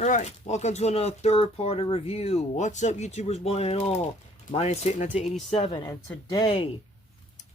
Alright, welcome to another third-party review. What's up, YouTubers, one and all? My name is Hit1987, and today,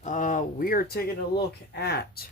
we are taking a look at,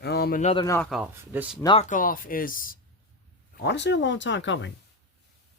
another knockoff. This knockoff is, honestly, a long time coming.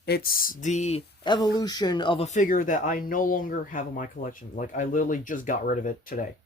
It's the evolution of a figure that I no longer have in my collection. Like, I literally just got rid of it today.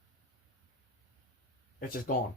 It's just gone.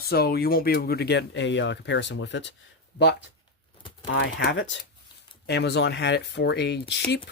So you won't be able to get a comparison with it, but I have it. Amazon had it for a cheap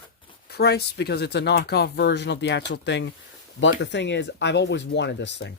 price because it's a knockoff version of the actual thing, but the thing is, I've always wanted this thing.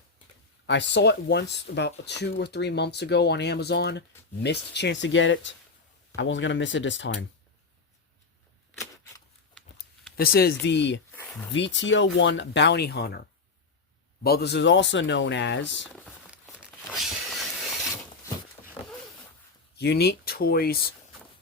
I saw it once about 2 or 3 months ago on Amazon, missed a chance to get it. I wasn't going to miss it this time. This is the VTO1 Bounty Hunter, but this is also known as Unique Toys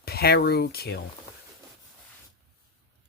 Peru Kill.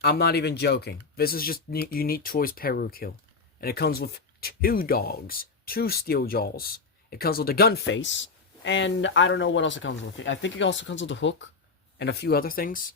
I'm not even joking. This is just Unique Toys Peru Kill. And it comes with 2 dogs, 2 steel jaws. It comes with a gun face, and I don't know what else it comes with. I think it also comes with a hook and a few other things.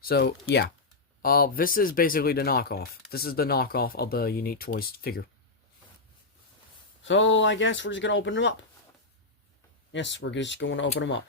So, yeah. This is basically the knockoff. This is the knockoff of the Unique Toys figure. So, I guess we're just gonna open them up. Yes, we're just going to open them up.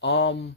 Oh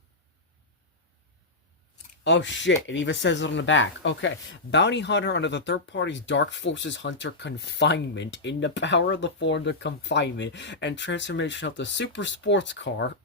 shit, it even says it on the back. Okay. Bounty Hunter under the third party's Dark Forces Hunter confinement in the power of the form of confinement and transformation of the super sports car.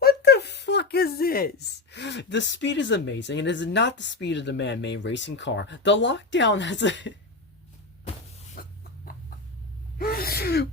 What the fuck is this? The speed is amazing, and it is not the speed of the man-made racing car. The lockdown has a...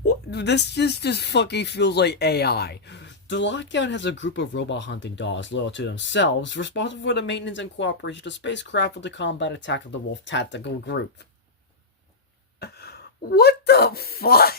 What? This just fucking feels like AI. The Lockdown has a group of robot hunting dogs loyal to themselves, responsible for the maintenance and cooperation of spacecraft with the combat attack of the Wolf Tactical Group. What the fuck?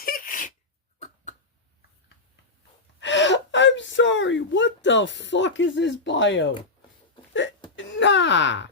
I'm sorry, what the fuck is this bio? Nah,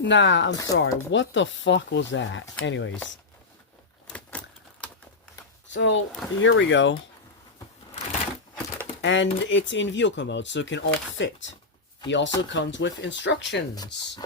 I'm sorry, what the fuck was that? Anyways. So, here we go. And it's in vehicle mode, so it can all fit. He also comes with instructions.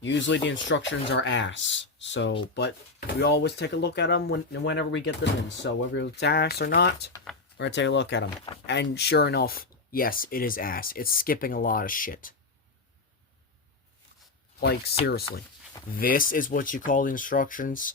Usually the instructions are ass. So, but we always take a look at them whenever we get them in. So, whether it's ass or not, we're going to take a look at them. And sure enough, yes, it is ass. It's skipping a lot of shit. Like, seriously. This is what you call the instructions?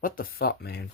What the fuck, man?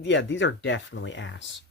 Yeah, these are definitely ass.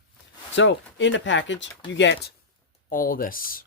So, in the package, you get all this.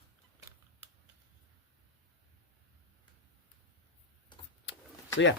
So, yeah.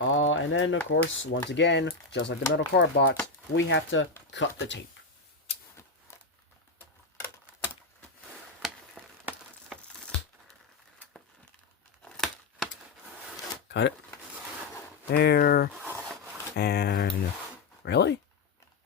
And then, of course, once again, just like the metal card box, we have to cut the tape. Cut it. There. And... Really?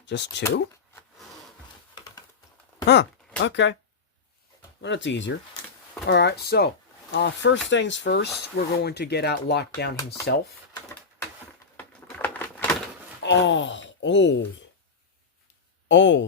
Just 2? Huh. Okay. Well, that's easier. Alright, so, first things first, we're going to get out Lockdown himself. Oh,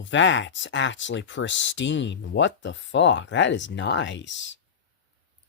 that's actually pristine. What the fuck? That is nice.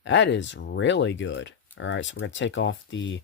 That is really good. Alright, so we're going to take off the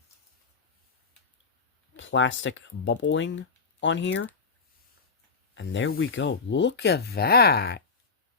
plastic bubbling on here. And there we go. Look at that.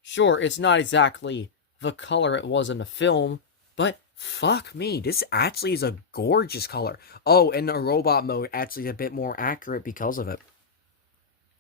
Sure, it's not exactly the color it was in the film, but fuck me, this actually is a gorgeous color. Oh, and the robot mode actually is a bit more accurate because of it.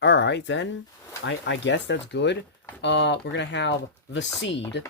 Alright, then, I guess that's good. We're gonna have the seed,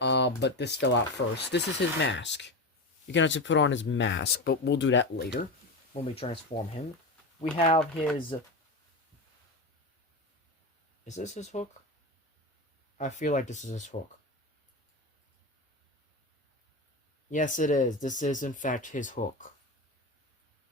but this fell out first. This is his mask. You're gonna have to put on his mask, but we'll do that later when we transform him. We have his... Is this his hook? I feel like this is his hook. Yes, it is. This is, in fact, his hook.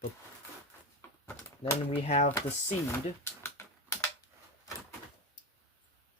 But then we have the seed.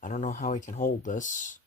I don't know how he can hold this.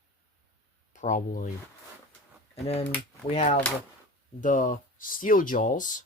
Probably. And then we have the steel jaws.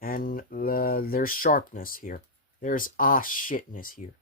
And there's sharpness here. There's shitness here.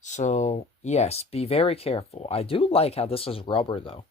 So, yes, be very careful. I do like how this is rubber, though.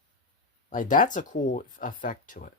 Like, that's a cool effect to it.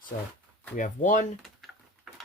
So, we have one,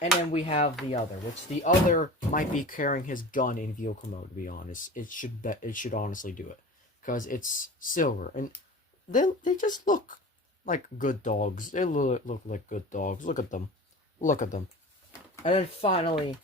and then we have the other, which the other might be carrying his gun in vehicle mode, to be honest. It should honestly do it. Because it's silver. And they just look like good dogs. They look like good dogs. Look at them. Look at them. And then finally,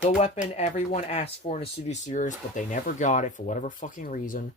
the weapon everyone asked for in the studio series, but they never got it for whatever fucking reason.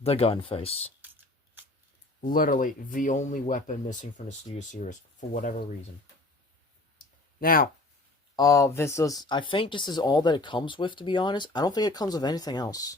The gun face. Literally the only weapon missing from the studio series for whatever reason. Now, I think this is all that it comes with, to be honest. I don't think it comes with anything else.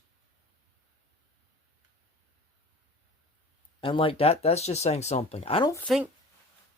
And like that's just saying something. I don't think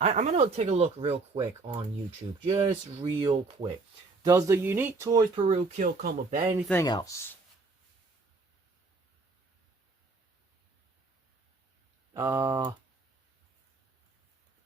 I'm gonna take a look real quick on YouTube. Just real quick. Does the Unique Toys Peru kill come with anything else?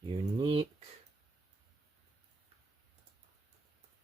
Unique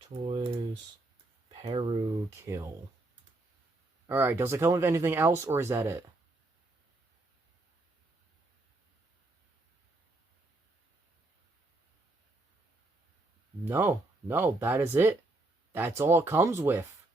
Toys Peru kill. Alright, does it come with anything else, or is that it? No, that is it. That's all it comes with.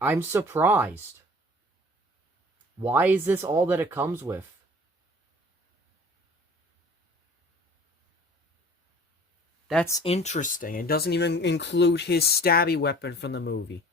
I'm surprised. Why is this all that it comes with? That's interesting. It doesn't even include his stabby weapon from the movie.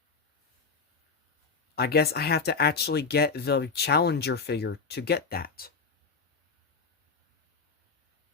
I guess I have to actually get the Challenger figure to get that.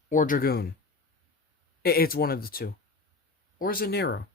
Or Dragoon. It's one of the two. Or is it Nero?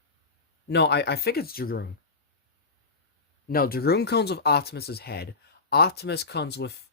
No, I think it's Dragoon. No, Dragoon comes with Optimus's head. Optimus comes with...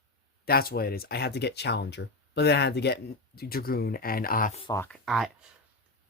That's what it is. I had to get Challenger. But then I had to get Dragoon, and fuck.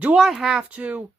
Do I have to?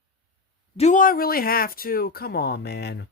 Do I really have to? Come on, man.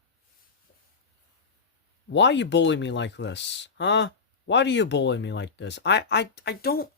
Why you bully me like this? Huh? Why do you bully me like this? I don't...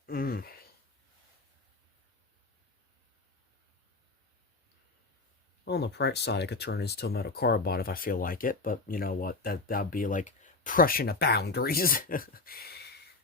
On the bright side, I could turn this to a metal carbot if I feel like it, but you know what? That'd be like pushing the boundaries.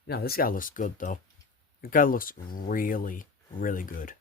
No, this guy looks good, though. The guy looks really, really good.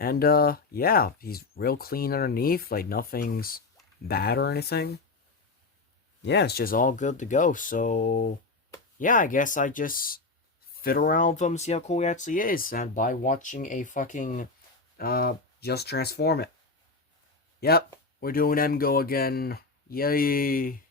And, yeah, he's real clean underneath. Like, nothing's bad or anything. Yeah, it's just all good to go. So, yeah, I guess I just fiddle around with him, see how cool he actually is. And by watching a fucking, just transform it. Yep, we're doing MGO again. Yay.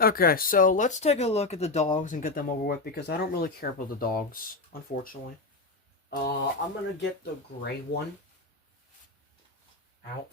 Okay, so let's take a look at the dogs and get them over with, because I don't really care about the dogs, unfortunately. I'm gonna get the gray one out.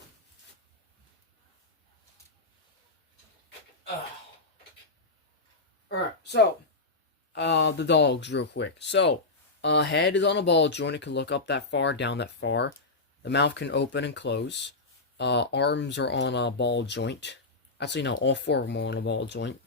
Alright, so, the dogs real quick. So, head is on a ball joint. It can look up that far, down that far. The mouth can open and close. Arms are on a ball joint. Actually, no, all four of them are on a ball joint.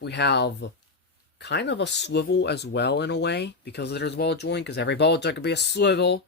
We have kind of a swivel as well, in a way, because there's a ball joint, because every ball joint could be a swivel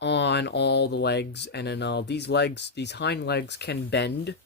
on all the legs. And then these hind legs can bend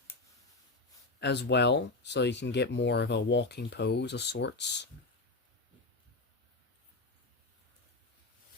as well, so you can get more of a walking pose of sorts.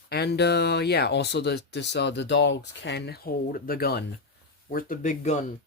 And, yeah, also the dogs can hold the gun. Where's the big gun?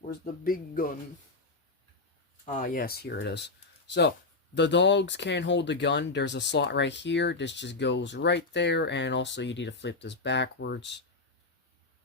Where's the big gun? Yes, here it is. So, the dogs can hold the gun. There's a slot right here. This just goes right there, and also you need to flip this backwards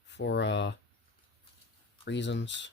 for, reasons.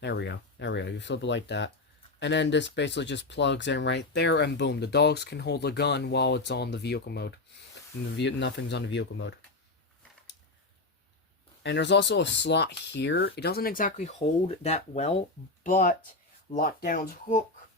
There we go. You flip it like that. And then this basically just plugs in right there, and boom, the dogs can hold the gun while it's on the vehicle mode. And nothing's on the vehicle mode. And there's also a slot here. It doesn't exactly hold that well, but Lockdown's hook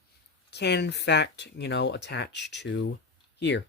can, in fact, attach to here.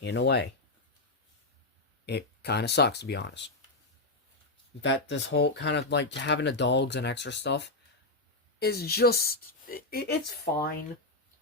In a way. It kind of sucks, to be honest. that this whole kind of like having the dogs and extra stuff is just it's fine.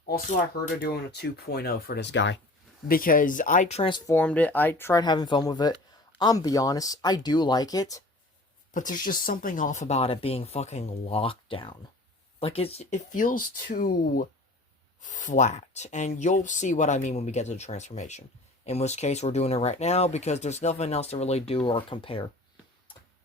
Also, I heard they're doing a 2.0 for this guy because I transformed it. I tried having fun with it. I'm be honest, I do like it, but there's just something off about it being fucking locked down. Like it feels too flat, and you'll see what I mean when we get to the transformation. In which case, we're doing it right now because there's nothing else to really do or compare.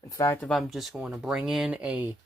In fact, if I'm just going to bring in a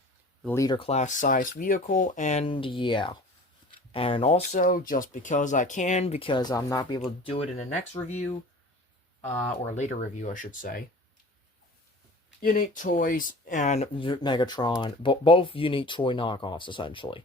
leader class size vehicle, and yeah. And also, just because I can, because I'm not be able to do it in the next review, or later review, I should say. Unique Toys and Megatron, both unique toy knockoffs, essentially.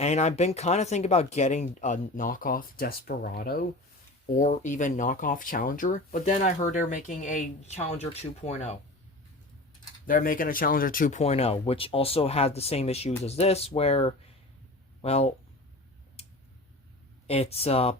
And I've been kind of thinking about getting a knockoff Desperado, or even knockoff Challenger, but then I heard they're making a Challenger 2.0. They're making a Challenger 2.0, which also has the same issues as this, where, well, it's a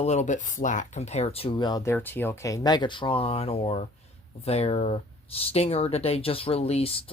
little bit flat compared to their TLK Megatron or their Stinger that they just released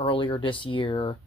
earlier this year,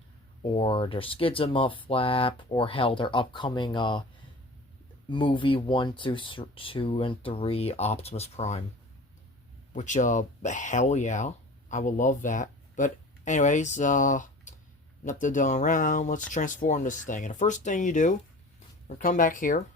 or their Skids-a-Muff Flap, or hell, their upcoming movie 1, 2, and 3 Optimus Prime. Which, hell yeah, I will love that. But anyways, enough to do around, let's transform this thing. And the first thing you do, we'll come back here.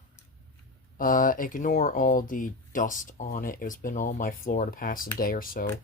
Ignore all the dust on it. It's been on my floor the past day or so.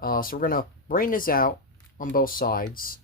So we're going to bring this out on both sides.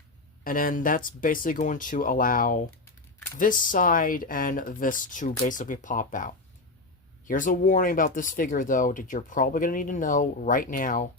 And then that's basically going to allow this side and this to basically pop out. Here's a warning about this figure, though, that you're probably going to need to know right now.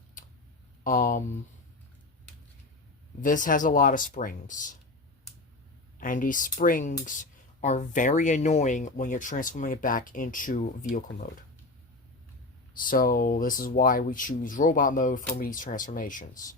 This has a lot of springs. And these springs are very annoying when you're transforming it back into vehicle mode. So this is why we choose robot mode for these transformations.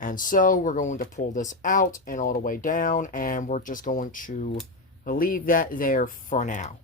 And so we're going to pull this out and all the way down, and we're just going to leave that there for now.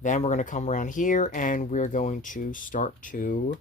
Then we're going to come around here, and we're going to start to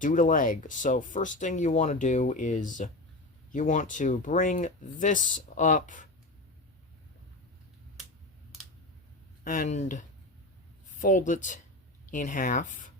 do the leg. So first thing you want to do is you want to bring this up and fold it in half.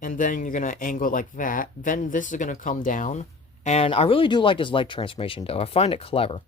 And then you're going to angle it like that. Then this is going to come down. And I really do like this leg transformation, though. I find it clever.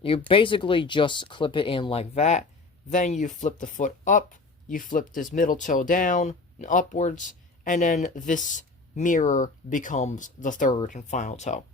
You basically just clip it in like that. Then you flip the foot up. You flip this middle toe down and upwards. And then this mirror becomes the third and final toe.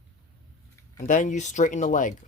And then you straighten the leg.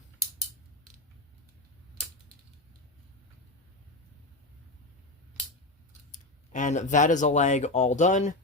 And that is a leg all done.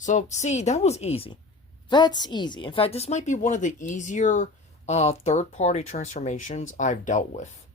So, see, that was easy. That's easy. In fact, this might be one of the easier third-party transformations I've dealt with.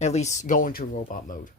At least going to robot mode.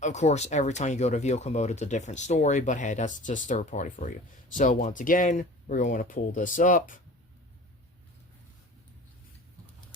Of course, every time you go to vehicle mode, it's a different story, but hey, that's just third-party for you. So, once again, we're going to pull this up.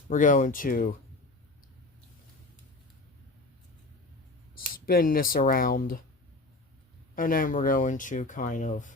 We're going to spin this around. And then we're going to kind of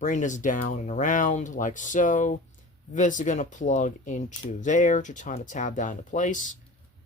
bring this down and around, like so. This is going to plug into there to kind of tab that into place.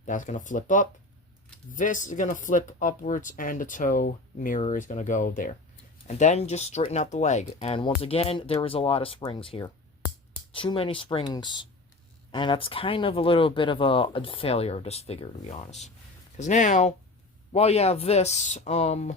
That's going to flip up. This is going to flip upwards, and the toe mirror is going to go there. And then just straighten out the leg. And once again, there is a lot of springs here. Too many springs. And that's kind of a little bit of a failure of this figure, to be honest. Because now, while you have this, well,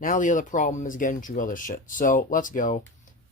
now the other problem is getting to other shit. So, let's go.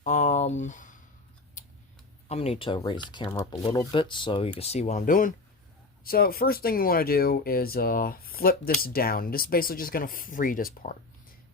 I'm gonna need to raise the camera up a little bit so you can see what I'm doing. So, first thing you want to do is flip this down. This is basically just gonna free this part.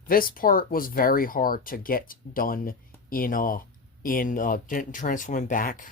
This part was very hard to get done in transforming back,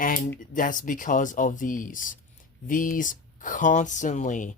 and that's because of these. These constantly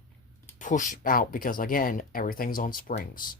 push out because, again, everything's on springs.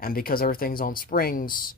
And because everything's on springs,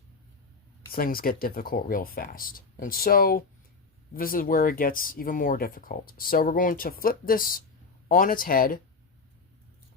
things get difficult real fast. And so, this is where it gets even more difficult. So we're going to flip this on its head,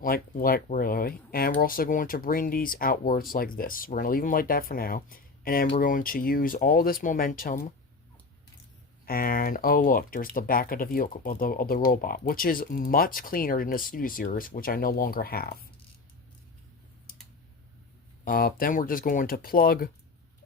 like really. And we're also going to bring these outwards like this. We're going to leave them like that for now. And then we're going to use all this momentum. And, oh look, there's the back of the vehicle, of the robot, which is much cleaner than the Studio Series, which I no longer have. Then we're just going to plug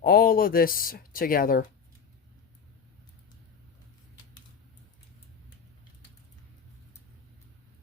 all of this together.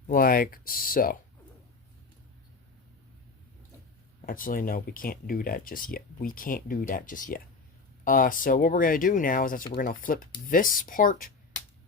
Like so. Actually, no, we can't do that just yet. So what we're going to do now is that we're going to flip this part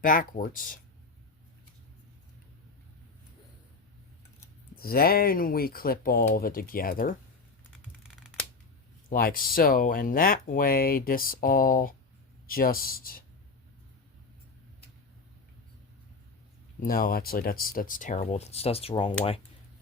backwards. Then we clip all of it together. Like so. And that way, this all just... No, actually, that's terrible. That's the wrong way.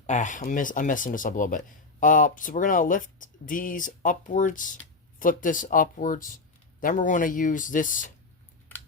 I'm messing this up a little bit. So we're going to lift these upwards, flip this upwards. Then we're going to use this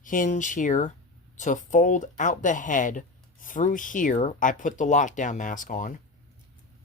hinge here to fold out the head through here. I put the lockdown mask on.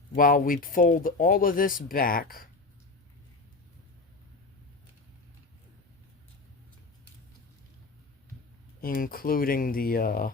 While we fold all of this back. Including the,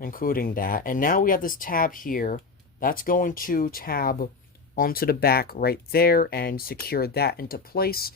including that. And now we have this tab here. That's going to tab onto the back right there and secure that into place.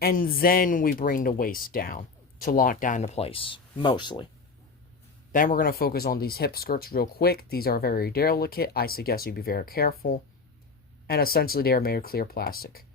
And then we bring the waist down to lock down into place, mostly. Then we're going to focus on these hip skirts real quick. These are very delicate. I suggest you be very careful. And essentially they are made of clear plastic.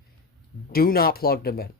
Do not plug them in.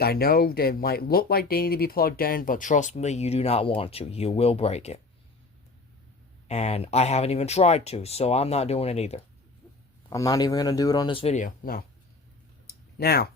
I know they might look like they need to be plugged in, but trust me, you do not want to. You will break it. And I haven't even tried to, so I'm not doing it either. I'm not even going to do it on this video. No. Now,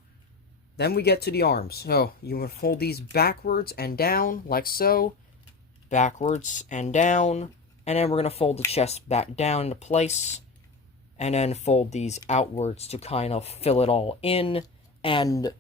then we get to the arms. So, you would fold these backwards and down, like so. Backwards and down. And then we're going to fold the chest back down into place. And then fold these outwards to kind of fill it all in. And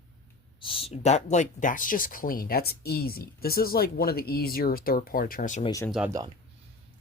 that's just clean. That's easy. This is like one of the easier third-party transformations I've done.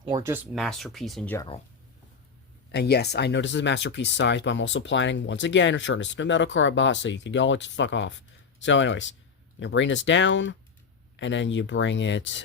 Or just Masterpiece in general. And yes, I know this is Masterpiece size, but I'm also planning, once again, to turn this into a metal car bot, so you can all just fuck off. So anyways, you bring this down, and then you bring it,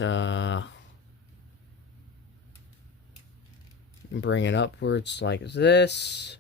bring it upwards like this.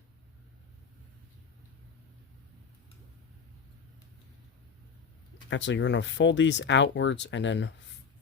Actually, you're going to fold these outwards, and then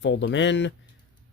fold them in.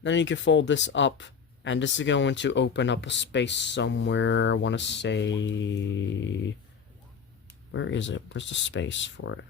Then you can fold this up. And this is going to open up a space somewhere. I want to say... Where is it? Where's the space for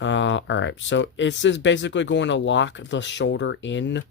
it? Alright. So, this is basically going to lock the shoulder in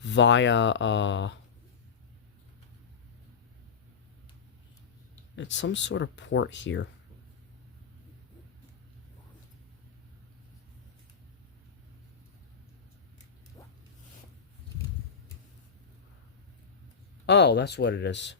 via, it's some sort of port here. Oh, that's what it is.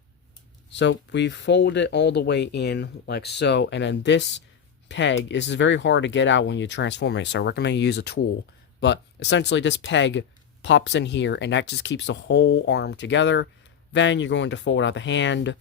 So we fold it all the way in like so, and then this peg, this is very hard to get out when you transform it, so I recommend you use a tool. But essentially this peg pops in here, and that just keeps the whole arm together. Then you're going to fold out the hand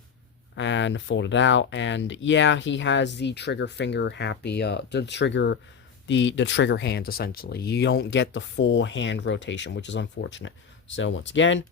and fold it out, and yeah, he has the trigger finger happy, the trigger hands essentially. You don't get the full hand rotation, which is unfortunate. So once again,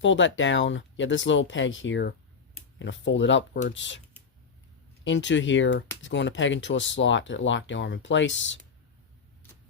fold that down. You have this little peg here. You're going to fold it upwards into here. It's going to peg into a slot to lock the arm in place.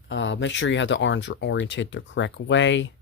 Make sure you have the arms oriented the correct way.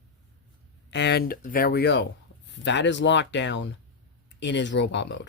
And there we go. That is locked down in his robot mode.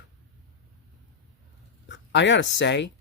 I gotta say,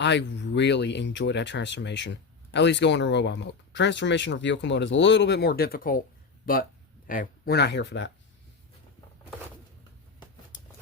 I really enjoyed that transformation. At least going to robot mode. Transformation or vehicle mode is a little bit more difficult, but hey, we're not here for that.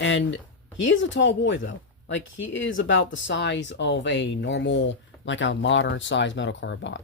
And he is a tall boy, though. Like, he is about the size of a normal, like a modern-sized metal car bot.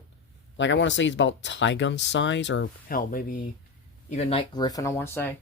Like, I want to say he's about Tygun size, or hell, maybe even Night Griffin, I want to say.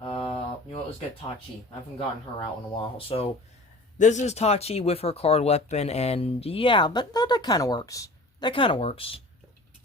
You know what, let's get Tachi. I haven't gotten her out in a while. So, This is Tachi with her card weapon, and yeah, that kind of works. That kind of works.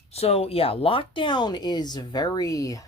So, yeah, Lockdown is very...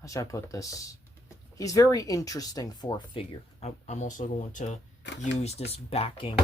How should I put this? He's very interesting for a figure. I'm also going to use this backing.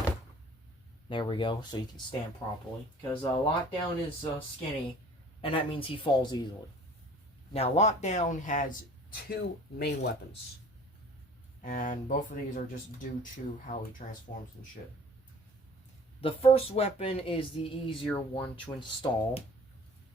There we go, so you can stand properly. Because Lockdown is skinny, and that means he falls easily. Now, Lockdown has two main weapons. And both of these are just due to how he transforms and shit. The first weapon is the easier one to install,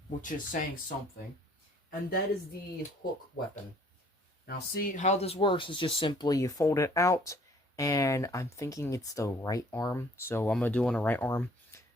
which is saying something. And that is the hook weapon. Now, see how this works is just simply you fold it out, and I'm thinking it's the right arm, so I'm going to do it on the right arm,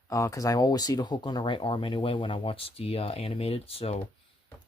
because I always see the hook on the right arm anyway when I watch the animated, so,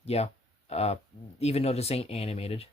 yeah, even though this ain't animated.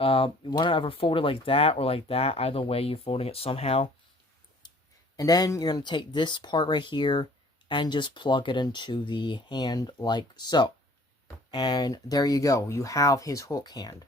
You want to either fold it like that or like that, either way you're folding it somehow. And then you're going to take this part right here and just plug it into the hand like so. And there you go, you have his hook hand.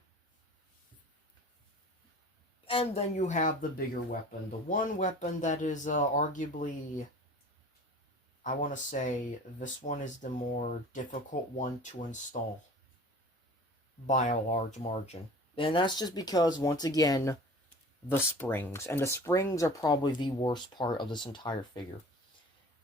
And then you have the bigger weapon. The one weapon that is arguably, I want to say, this one is the more difficult one to install. By a large margin. And that's just because, once again, the springs. And the springs are probably the worst part of this entire figure.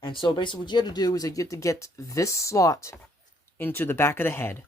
And so basically what you have to do is that you have to get this slot into the back of the head.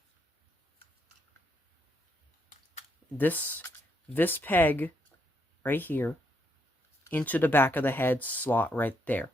This peg right here into the back of the head slot right there.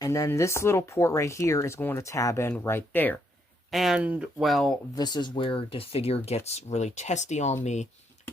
And then this little port right here is going to tab in right there. And, well, this is where the figure gets really testy on me,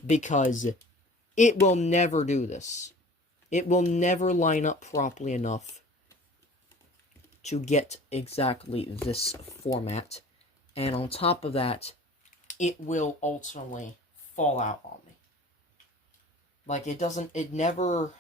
because it will never do this. It will never line up properly enough to get exactly this format. And on top of that, it will ultimately fall out on me. Like, it never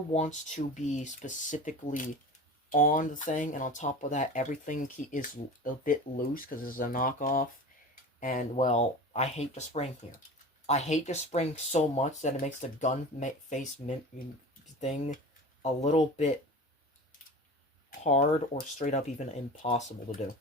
wants to be specifically on the thing, and on top of that, everything is a bit loose because it's a knockoff. And, well, I hate the spring here. I hate the spring so much that it makes the gun face thing a little bit hard or straight up even impossible to do.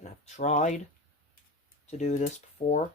And I've tried to do this before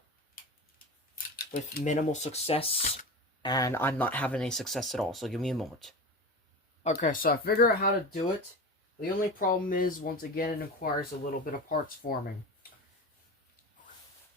with minimal success, and I'm not having any success at all, so give me a moment. Okay, so I figured out how to do it. The only problem is, once again, it requires a little bit of parts forming.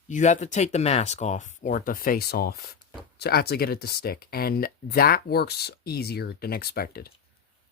You have to take the mask off, or the face off, to actually get it to stick, and that works easier than expected.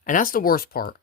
And that's the worst part.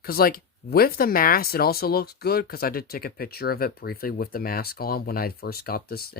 Because, like, with the mask, it also looks good, because I did take a picture of it briefly with the mask on when I first got this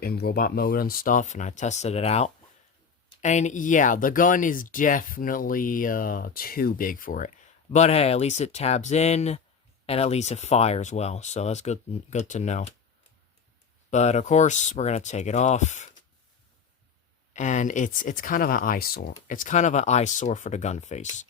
in robot mode and stuff, and I tested it out. And yeah, the gun is definitely too big for it. But hey, at least it tabs in, and at least it fires well, so that's good to know. But of course, we're gonna take it off. And it's kind of an eyesore. It's kind of an eyesore for the gun face.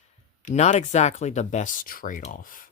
Not exactly the best trade-off.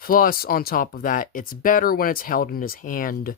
Plus, on top of that, it's better when it's held in his hand,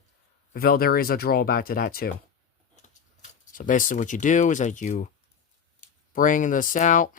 though there is a drawback to that too. So basically what you do is that you bring this out,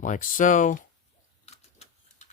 like so.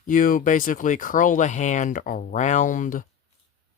You basically curl the hand around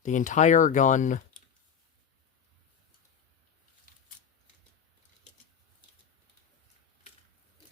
the entire gun,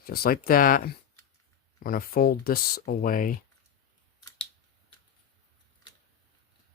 just like that. I'm going to fold this away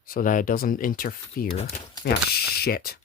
so that it doesn't interfere. Yeah, shit.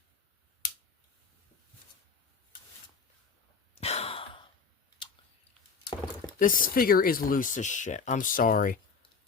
This figure is loose as shit. I'm sorry.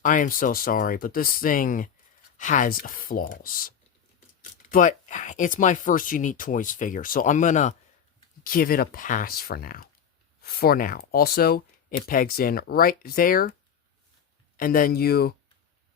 I am so sorry, but this thing has flaws. But it's my first Unique Toys figure, so I'm gonna give it a pass for now. For now. Also, it pegs in right there, and then you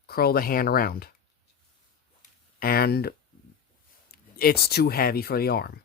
curl the hand around. And it's too heavy for the arm.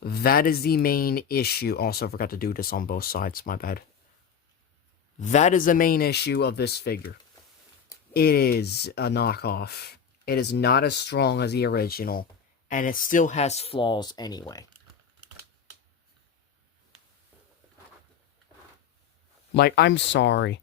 That is the main issue. Also, I forgot to do this on both sides, my bad. That is the main issue of this figure. It is a knockoff. It is not as strong as the original, and it still has flaws anyway. Like, I'm sorry.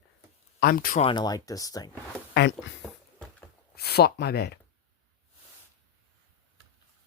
I'm trying to like this thing. And fuck my bed.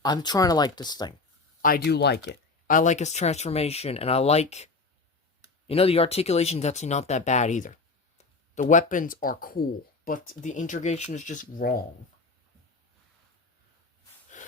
I'm trying to like this thing. I do like it. I like its transformation, and I like... You know, the articulation's actually not that bad either. The weapons are cool, but the integration is just wrong.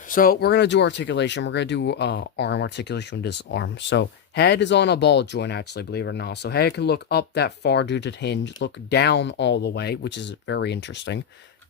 So, we're going to do articulation. We're going to do arm articulation with this arm. So, head is on a ball joint, actually, believe it or not. So, head can look up that far due to the hinge, look down all the way, which is very interesting.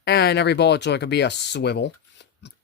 And every ball joint can be a swivel.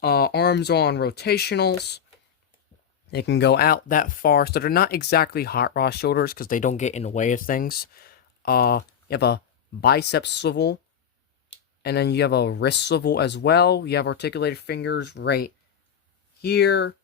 Arms are on rotationals. They can go out that far, so they're not exactly hot rod shoulders, because they don't get in the way of things. You have a bicep swivel. And then you have a wrist swivel as well. You have articulated fingers right here.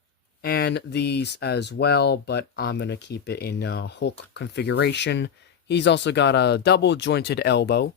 And these as well. But I'm going to keep it in hook configuration. He's also got a double jointed elbow.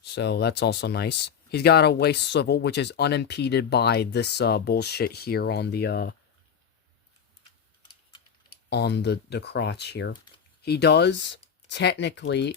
So that's also nice. He's got a waist swivel, which is unimpeded by this bullshit here on the crotch here. He does technically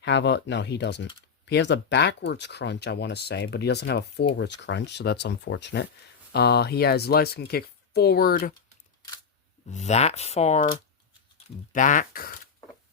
have a... No, he doesn't. He has a backwards crunch, I want to say, but he doesn't have a forwards crunch, so that's unfortunate. He has legs can kick forward, that far, back.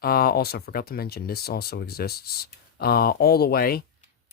Also, forgot to mention, this also exists. All the way.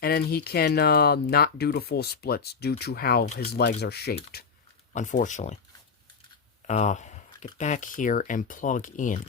And then he can not do the full splits due to how his legs are shaped, unfortunately. Get back here and plug in.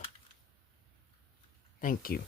Thank you.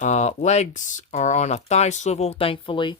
Legs are on a thigh swivel, thankfully.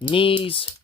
Knees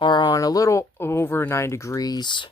are on a little over 9 degrees.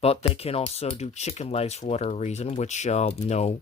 But they can also do chicken legs for whatever reason, which, no.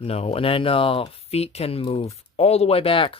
No. And then, feet can move all the way back.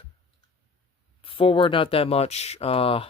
Forward, not that much. And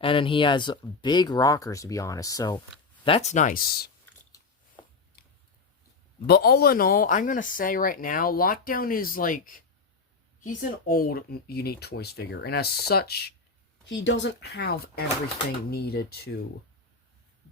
then he has big rockers, to be honest. So, that's nice. But all in all, I'm going to say right now, Lockdown is like... He's an old Unique Toys figure. And as such, he doesn't have everything needed to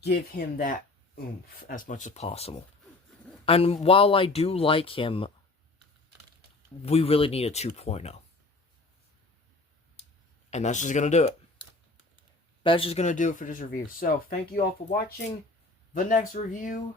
give him that oomph as much as possible. And while I do like him, we really need a 2.0. And that's just going to do it. That's just going to do it for this review. So, thank you all for watching. The next review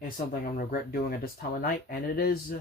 is something I'm going to regret doing at this time of night. And it is...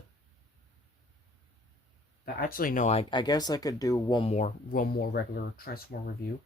Actually, no. I guess I could do one more regular Transformer review.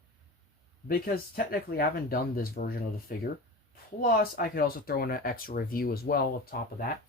Because technically I haven't done this version of the figure. Plus, I could also throw in an extra review as well on top of that.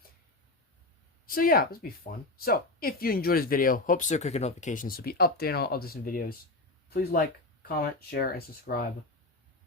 So yeah, this would be fun. So, if you enjoyed this video, hope so click the notifications to be updated on other videos. Please like, comment, share, and subscribe.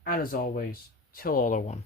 And as always, till all are one.